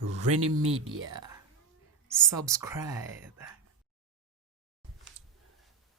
Renny-Media. Subscribe.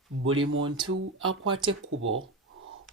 Buli muntu akwate kubo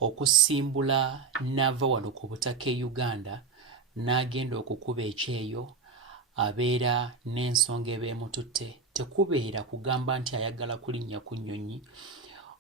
okusimbula nava wano ku butaka e Uganda n'agenda okukuba ekyeyo abeera n'ensonga ebeemututte. Tekubeera kugamba nti ayagala kulinnya ku nnyonyi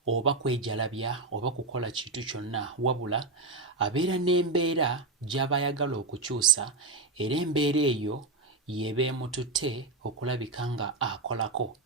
oba kwejalabya oba kukola kintu kyonna, wabula abeera n'embeera gy'aba ayagala okukyusa era embeera eyo yebeemututte okulabika nga akolako.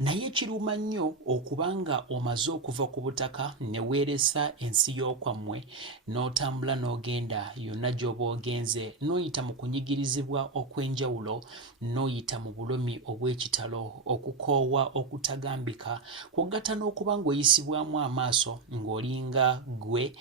Naye kiruma nnyo okubanga omaze okuva ku butaka ne weeresa ensi y'okwammwe n'otambula n'ogenda yonna gy'oba ogenze, n'oyita mu kunyigirizibwa okw'enjawulo, n'oyita mu bulumi obw'ekitalo, okukoowa okutagambika, kw'ogatta n'okuba ng'oyisibwamu amaaso ng'olinga ggwe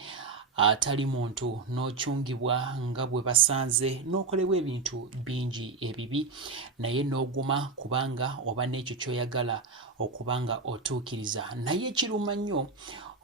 atali muntu, n'okyungibwa nga bwe basanze, n'okolebwa ebintu bingi ebibi, naye n'oguma kubanga oba n'ekyo ky'oyagala okubanga otuukiriza. Naye kiruma nnyo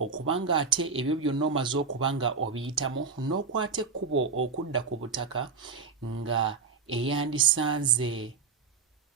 okubanga ate ebyo byonna omaze okubanga obiyitamu n'okwata ekkubo okudda ku butaka nga eyandisanze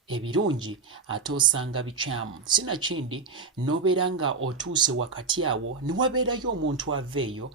ebirungi ate osanga bikyamu. Sinakindi n'obeera nga otuuse wakati awo ne wabeerayo omuntu ava eyo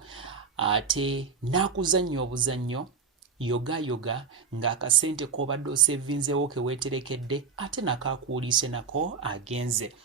ate n'akuzannya obuzannyo yoga ng'akasente k'obadde osevinzeewo ke weeterekedde ate nakaakuwuliise nako agenze.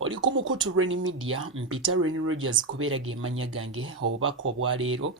Oli ku mukutu Renny-Media, mpita Renny Rogers kubeera ge mannya gange. Obubaka obwaleero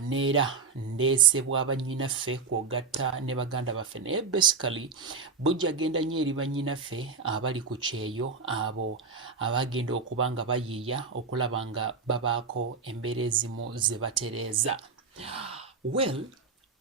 neera ndeese bwa bannyinaffe kw'ogatta ne baganda baffe, naye basically bujja genda nnyo eri bannyinaffe abali ku kyeyo, abo abagenda okuba nga bayiiya okulaba nga babaako embeera ezimu ze batereeza. Well,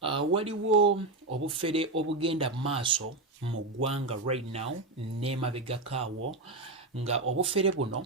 waliwo obufere obugenda mu maaso mu ggwanga right now n'emabegakaawo, nga obufere buno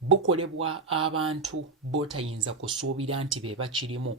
bukolebwa abantu b'otayinza kusuubira nti be bakirimu.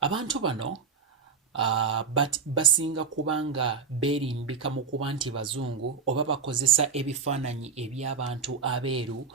Abantu bano basinga kubanga beerimbika mu kuba nti bazungu oba bakozesa ebifaananyi eby'abantu abeeru,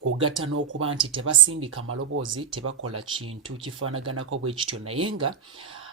kugatta n'okuba nti tebasindika maloboozi, tebakola kintu kifaanaganako bwe kityo. Naye nga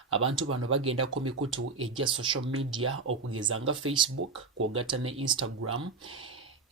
abantu bano bagenda ku mikutu egya social media okugeza nga Facebook, kwogatta ne Instagram,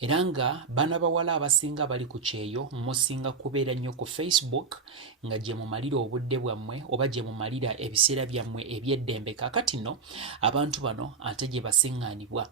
era nga bana bawala abasinga bali ku kyeyo musinga kubeera nnyo ku Facebook nga gye mumalira obudde bwammwe oba gye mumalira ebiseera byammwe eby'eddembe. Kaakati nno abantu bano ate gye basiŋŋaanibwa.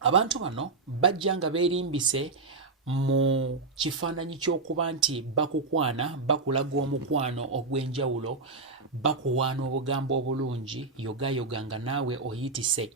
Abantu bano bajja nga beerimbise mu kifaananyi ky'okuba nti bakukwana, bakulaga omukwano ogw'enjawulo, bakuwaana obugambo obulungi, yoga nga naawe oyitise.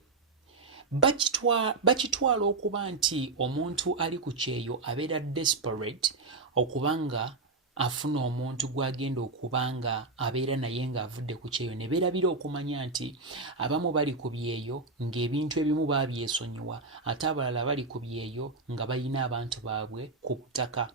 Bakitwala okuba nti omuntu ali ku kyeyo abeera desperate okubanga afuna omuntu gw'agenda okuba nga abeera naye ng'avudde ku kyeyo. Ne beerabira okumanya nti abamu bali ku byeyo ng'ebintu ebimu baabyesonyiwa, ate abalala bali ku byeyo nga bayina abantu baabwe ku butaka.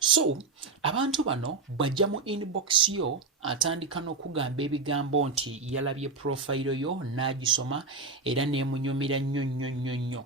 So abantu bano bw'ajja mu inbox yo atandika n'okugamba ebigambo nti yalabye profile yo n'agisoma era n'emunyumira nnyo.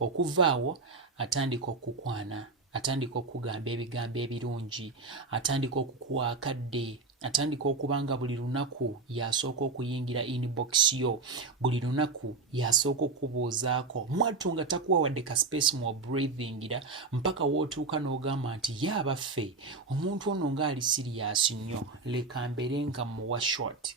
Okuva awo atandika okukwana, atandika okugamba ebigambo ebirungi, atandika okukuwa akadde, atandika okubanga buli lunaku yasooka okuyingira inbox yo, buli lunaku yasooka okubuuzaako, mwattu nga takuwa wadde ka space mu breathingira mpaka wootuuka n'ogamba nti ye abaffe omuntu ono ng'ali serious nnyo, leka mbeere nga muwa short.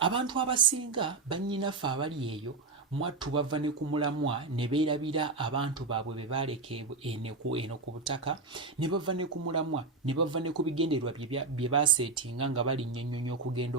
Abantu abasinga bannyinaffe abali eyo mwattu bava ne ku mulamwa ne beerabira abantu baabwe be baaleka eno ku butaka, ne bava ne ku mulamwa, ne bava ne ku bigendererwa bye baaseetinga nga balinnya ennyonyi okugenda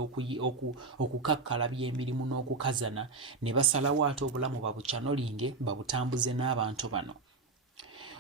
okukakkalabya emirimu n'okukazana, ne basalawo ate obulamu babukyanolinge babutambuze n'abantu bano.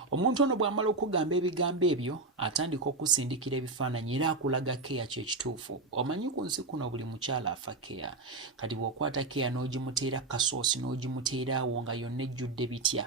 Omuntu ono bw'amala okugamba ebigambo ebyo atandika okusindikira ebifaananyi era akulaga keya kyekituufu. Omanyi ku nsi kuno buli mukyala afa keya. Kati bw'okwata keya n'ogimuteera kasoosi n'ogimuteera awo nga yonna ejjudde bitya,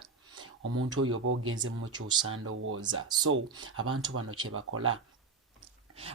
omuntu oyo oba ogenze mumukyusa ndowooza. So abantu bano kye bakola,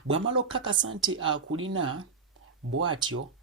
bw'amala okukakasa nti akulina bw'atyo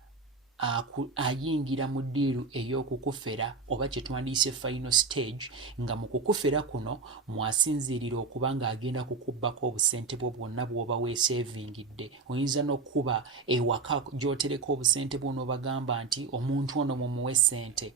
ayingira mu ddiiru ey'okukufera oba kye twandiyise final stage, nga mu kukufera kuno mwasinziirira okuba ng'agenda kukubbako obusente bwo bwonna bw'oba weesevingidde. Oyinza n'okkuba ewaka gy'otereka obusente bwo n'obagamba nti omuntu ono mumuwe ssente.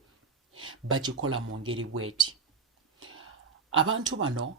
Bakikola mu ngeri bw'eti. Abantu bano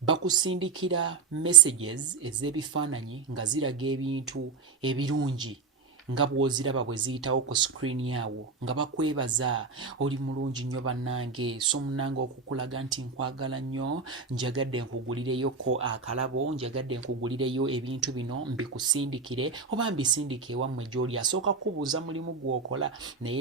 bakusindikira messages ez'ebifaananyi nga ziraga ebintu ebirungi nga bw'oziraba bwe ziyitawo ku screen yaawo, nga bakwebaza, oli mulungi nnyo bannange, so munnange okukulaga nti nkwagala nnyo, njagadde nkugulireyo ko akalabo, njagadde nkugulireyo ebintu bino mbikusindikire oba mbisindike ewammwe gy'oli. Asooka kubuuza mulimu gw'okola naye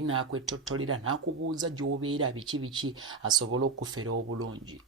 n'akwettottolera n'akubuuza gy'obeera biki asobole okufera obulungi.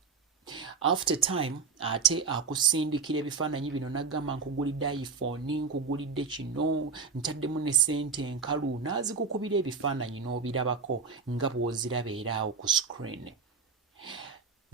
After time ate akusindikira ebifaananyi bino n'agamba nkugulidde iPhone, nkugulidde kino, ntaddemu ne ssente enkalu, n'azikukubira ebifaananyi n'obirabako nga bw'oziraba era awo ku screen.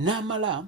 N'amala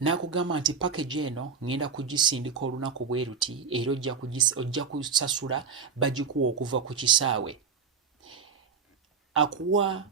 n'akugamba nti package eno ngenda kugisindika olunaku bwe ruti era ojja kusasula bagikuwa okuva ku kisaawe. Akuwa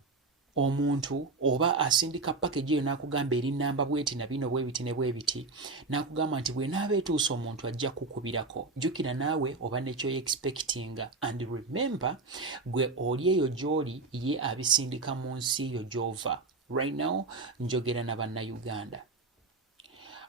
omuntu oba asindika package eyo n'akugamba eri nnamba bweti na bino bwebiti ne bwebiti, n'akugamba nti bwe naaba etuuse omuntu ajja kukubirako. Jjukira naawe oba nekyo expectinga, and remember gwe oli eyo gy'oli, ye abisindika mu nsi yo gy'ova. Right now njogera na bannayuganda.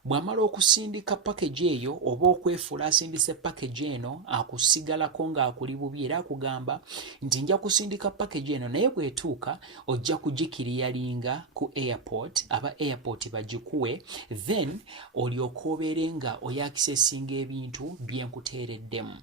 Bw'amala okusindika package eyo oba okwefuula asindise package eno, akusigalako ng'akuli bubi era akugamba nti nja kusindika package eno naye bw'etuuka ojja kugikiriyalinga ku airport, aba airport bagikuwe, then olyoka obeere nga oyakisesinga ebintu bye nkuteereddemu.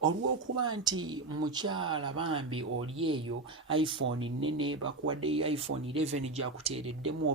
Olw'okuba nti mukyala bambi oli eyo iPhone nnene bakuwadde iPhone 11 gyakuteereddemu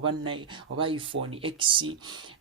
oba iPhone X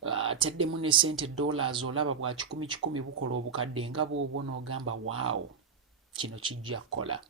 ataddemu ne sente dollars olaba bwa 10 bukola obukadde nga bw'obona ogamba waawo kino kijja kukola.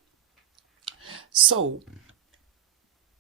So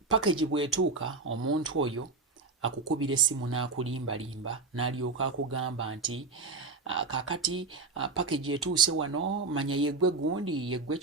package bw'etuuka omuntu oyo akukubira essimu n'akulimbalimba n'alyoka akugamba nti kakati package etuuse wano, manya yeggwe gundi, yeggwe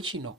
kino,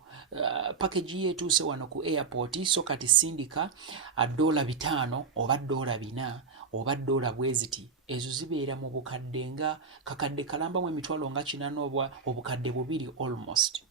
package yetuuse wano ku airport, so kati sindika $5 oba $4 oba $4 bweziti. Ezo zibeera mu bukadde nga kakadde kalamba mu emitwalo nga 4 oba obukadde 2 almost.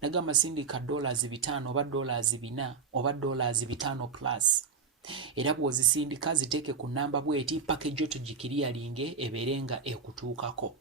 Nagamba sindika $5 oba $4 oba $5 plus. Era bw'ozisindika ziteeke ku nnamba bweti, package tugikiriyalinge ebeere nga ekutuukako.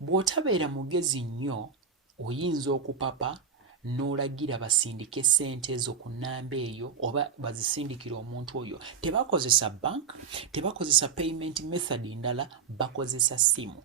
Bw'otabeera mugezi nnyo oyinza okupapa n'olagira basindike ssente ezo ku nnamba eyo oba bazisindikira omuntu oyo. Tebakozesa bank, tebakozesa payment method ndala, bakozesa simu.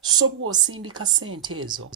So bw'osindika ssente ezo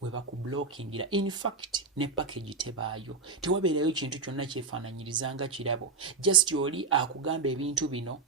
we bakublockingira. In fact ne package tebaayo, tewabeerayo kintu kyonna kyefaananyiriza nga kirabo. Just oli akugamba ebintu bino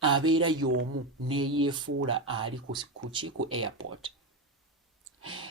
abeera y'omu neyeefuula ali ku airport.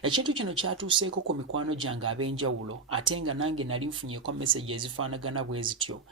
Ekintu kino kyatuuseeko ku mikwano gyange ab'enjawulo ate nga nange nali nfunyeeko message ezifaanagana bwe zityo.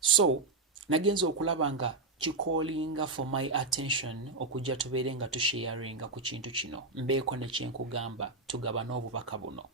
So nagenza okulaba nga kikolinga for my attention okujja tubeere nga tusharinga ku kintu kino, mbeeko ne kyenkugamba tugabana obubaka buno.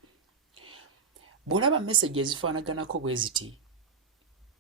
Bw'olaba message ezifaanaganako bwe ziti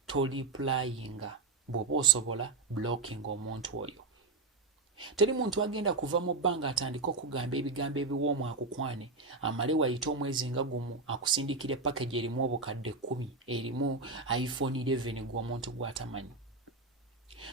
toliplayinga, bw'oba osobola blocking omuntu oyo. Teri muntu agenda kuva mu bbanga atandika okugamba ebigambo ebiwoomu akukwane, amale wayita omwezi nga gumu akusindikire package erimu obukadde 10, erimu iPhone 11 gw'omuntu gw'atamanyi.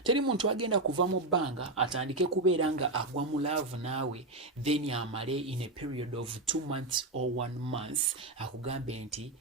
Teri muntu agenda kuva mu bbanga atandike kubeera nga agwa mu love naawe, then amale in a period of 2 months or 1 month akugambe nti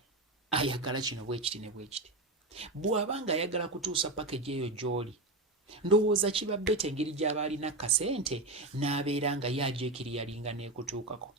ayagala kino bwekiti ne bwekiti. Bw'abanga ayagala kutuusa package eyo gy'oli, ndowooza kiba bete engeri gy'aba alina kasente n'abeera nga yagyekiriyalinga n'ekutuukako.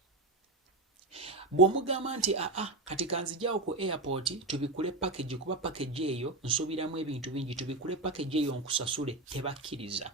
Bw'omugamba nti kati kanzijjawo ku airport tubikule package kuba package eyo nsuubiramu ebintu bingi, tubikule package eyo nkusasule, tebakkiriza.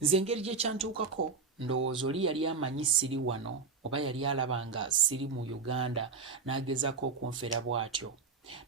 Nze engeri gye kyantuukako ndowooza oli yali amanyi siri wano oba yali alaba nga siri mu Uganda n'agezaako okunfera bw'atyo.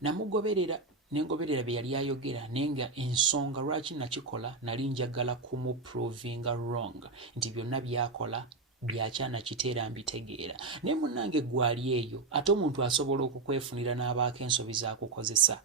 Namugoberera nengoberera bye yali ayogera nenga ensonga lwaki nakikola nali njagala kumuprovinga wrong nti byonna byakola byakyana kiteera mbitegeera naye munnange gwali eyo ate omuntu asobola okukwefunira n'abaako ensobi z'akukozesa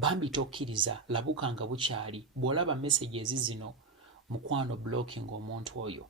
bambi tokkiriza labuka nga bukyali bw'olaba messages zino mukwano blocking omuntu oyo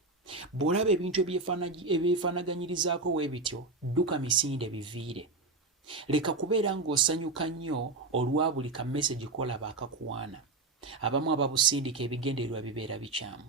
bw'olaba ebintu ebyefaanaganyirizaako weebityo dduka misinde biviire leka kubeera ng'osanyuka nnyo olwa buli ka message kolaba akakuwaana abamu ababusindika ebigendererwa bibeera bikyamu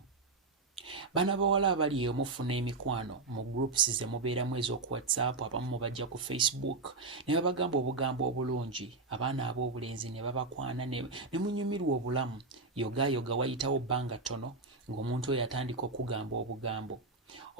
bana bawala abali eyo mufuna emikwano mu groups ze mubeeramu ez'oku WhatsApp abamu mubajja ku Facebook ne babagamba obugambo obulungi abaana ab'obulenzi ne babakwana ne munyumirwa obulamu yogayoga wayitawo bbanga ttono ng'omuntu oyo atandika okugamba obugambo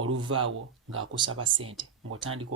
oluvaawo ng'akusaba ssente ng'otandika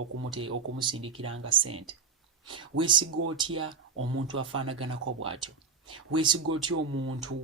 okumusindikiranga ssente weesiga otya omuntu afaanaganako bw'atyo weesiga otya omuntu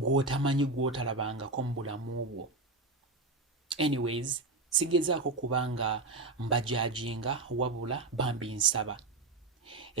gw'otamanyi gw'otalabangako mu bulamu bwo anyways sigezaako kubanga mbajajinga wabula bambi nsaba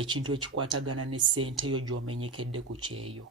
ekintu ekikwatagana ne ssente yo gy'omenyekedde ku kyeyo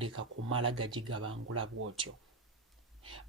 leka kumala gagigabangula bw'otyo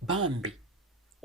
bambi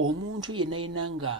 omuntu yenna nga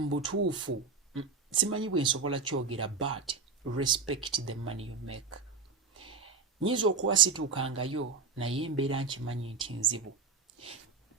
mbutuufu simanyi bwe nsobola kyogera but respect the money you make nyiza okuba situukangayo naye embeera nkimanyi nti nzibu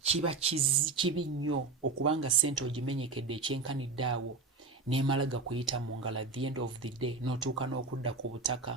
kiba kibi nnyo okubanga ssente ogimenyekedde ekyenkanidde awo n'emala gakuyita mu ngalo at the end of the day n'otuuka n'okudda ku butaka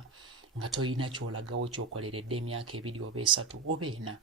nga toyina ky'olagawo ky'okoleredde emyaka 2 oba 3 oba 4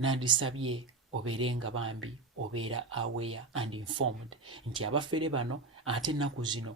nandisabye obeere nga bambi obeera aware and informed nti abafere bano ate ennaku zino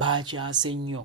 bakyase nnyo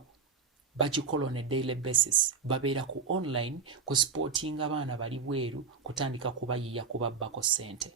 bakikola on a daily basis babeera ku online ku sporting abaana bali bweru kutandika kubayiya kubabbako ssente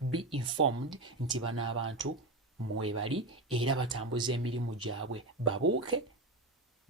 be informed nti bano abantu mwebali era batambuza emirimu gyabwe babuuke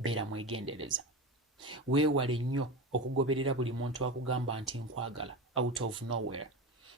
beera mwegendereza weewale nnyo okugoberera buli muntu akugamba nti nkwagala out of nowhere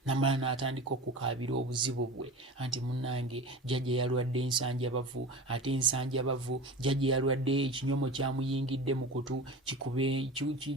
namala n'atandika okukaabira obuzibu bwe anti munnange jjajja yalwadde ensanja bavu ate ensanja bavu jjajja yalwadde ekinyomo kyamuyingidde mu kutu kikube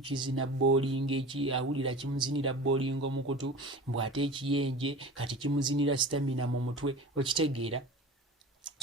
kizina bowling awulira kimuzinira bowling mu kutu mbw'ate ekiyenje kati kimuzinira stamina mu mutwe okitegeera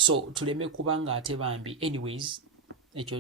so tuleme kubanga ate bambi anyways ekyo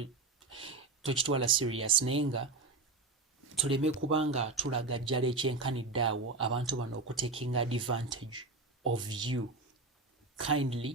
tokitwala serious naye nga tuleme kubanga tulaga jjala ekyenkanidde awo abantu bano okutaking advantage of you kindly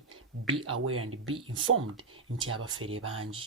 be aware and be informed nti abafere bangi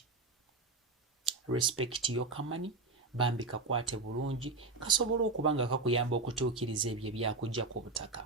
respect your kamani bambi kakwate bulungi kasobola okubanga kakuyamba okutuukiriza ebyo byakujja ku butaka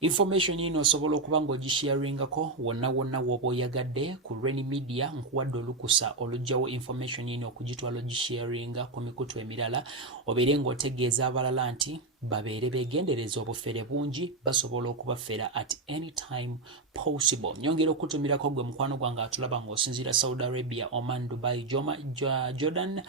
information ino osobola okuba ng'ogisharingako wonna w'oba oyagadde ku Renny-Media nkuwadde olukusa olugjawo information ino okugitwala ogisharinga ku mikutu emirala obeere ng'otegeeza abalala nti babeere beegendereza obufere bungi basobola okubafera at any time possible nyongera okutumirako gwe mukwano gwange atulaba ng'osinziira Saudi Arabia, Oman, Dubai, Jordan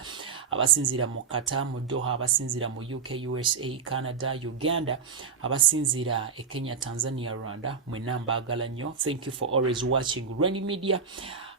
abasinziira mu Qatar, mu Doha abasinziira mu UK, USA, Canada, Uganda abasinziira e Kenya, Tanzania, Rwanda mwenna mbaagala nnyo. Thank you for always watching Renny-Media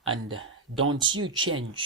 and don't you change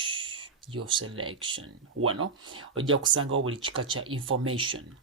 your selection. Wano ojja kusangawo buli kika kya information.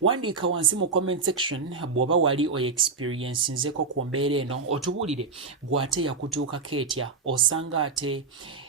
Wandiika wansi mu comment section bw'oba wali experience nzeko ku mbeera eno otubulire gwate yakutuukako etya osanga ate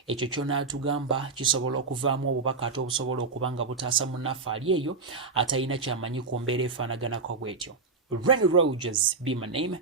ekyo ky'onaatugamba kisobola okuvaamu obubaka ate obusobola okuba nga butaasa munnaffe ali eyo atalina kyamanyi ku mbeera efaanaganako bw'etyo. Renny Rogers be my name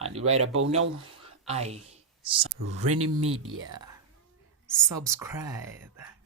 and right about now Renny-Media. Subscribe.